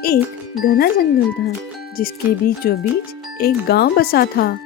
एक घना जंगल था जिसके बीचों बीच एक गांव बसा था।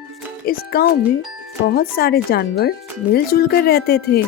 इस गांव में बहुत सारे जानवर मिलजुल कर रहते थे।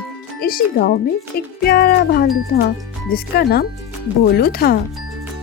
इसी गांव में एक प्यारा भालू था जिसका नाम भोलू था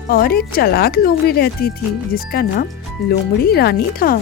और एक चालाक लोमड़ी रहती थी जिसका नाम लोमड़ी रानी था।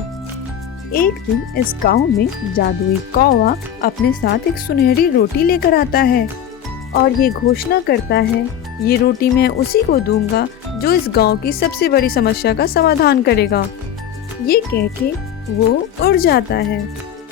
एक दिन इस गांव में जादुई कौवा अपने साथ एक सुनहरी रोटी लेकर आता है और ये घोषणा करता है, ये रोटी मैं उसी को दूंगा जो इस गांव की सबसे बड़ी समस्या का समाधान करेगा। ये कह के वो उड़ जाता है।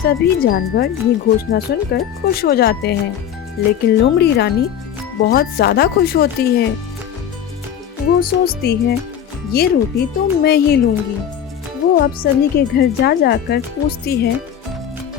सभी जानवर ये घोषणा सुनकर खुश हो जाते हैं, लेकिन लोमड़ी रानी बहुत ज्यादा खुश होती है। वो सोचती है, ये रोटी तो मैं ही लूंगी। वो अब सभी के घर जा जाकर पूछती है,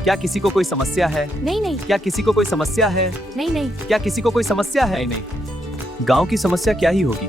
क्या किसी को कोई समस्या है? नहीं नहीं क्या किसी को कोई समस्या है? नहीं नहीं क्या किसी को कोई समस्या है? नहीं। गांव की समस्या क्या ही होगी?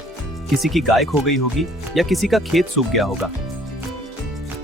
किसी की गाय खो गई होगी या किसी का खेत सूख गया होगा।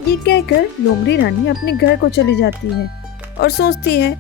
ये कहकर लोमड़ी रानी अपने घर को चली जाती है और सोचती है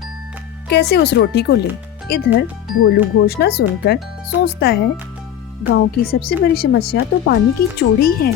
कैसे उस रोटी को ले। इधर भोलू घोषणा सुनकर सोचता है, गांव की सबसे बड़ी समस्या तो पानी की चोरी है।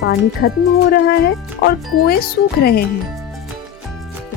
पानी खत्म हो रहा है और कुएं सूख रहे हैं।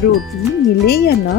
रोटी मिले या ना,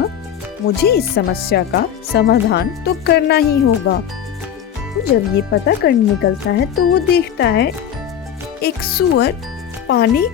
मुझे इस समस्या का समाधान तो करना ही होगा। तो जब ये पता करने निकलता है तो वो देखता है एक सूअर पानी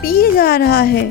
पिए जा रहा है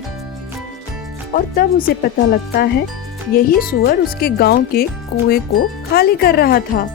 और तब उसे पता लगता है यही सूअर उसके गांव के कुएं को खाली कर रहा था।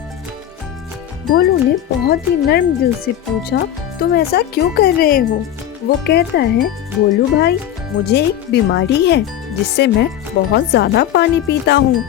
भोलू ने बहुत ही नर्म दिल से पूछा, तुम ऐसा क्यों कर रहे हो? वो कहता है, भोलू भाई, मुझे एक बीमारी है जिससे मैं बहुत ज्यादा पानी पीता हूँ।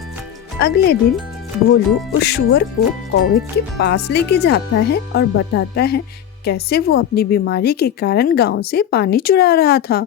अगले दिन भोलू उस सूअर को कौवे के पास लेके जाता है और बताता है कैसे वो अपनी बीमारी के कारण गांव से पानी चुरा रहा था।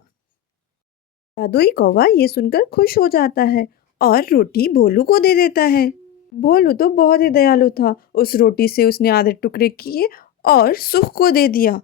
जादुई कौवा ये सुनकर खुश हो जाता है और रोटी भोलू को दे देता है। भोलू तो बहुत ही दयालु था। उस रोटी से उसने आधे टुकड़े किए और सुख को दे दिया।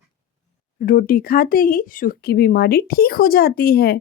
रोटी खाते ही सुख की बीमारी ठीक हो जाती है।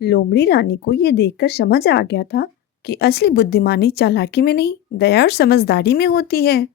लोमड़ी रानी को ये देखकर समझ आ गया था कि असली बुद्धिमानी चालाकी में नहीं, दया और समझदारी में होती है।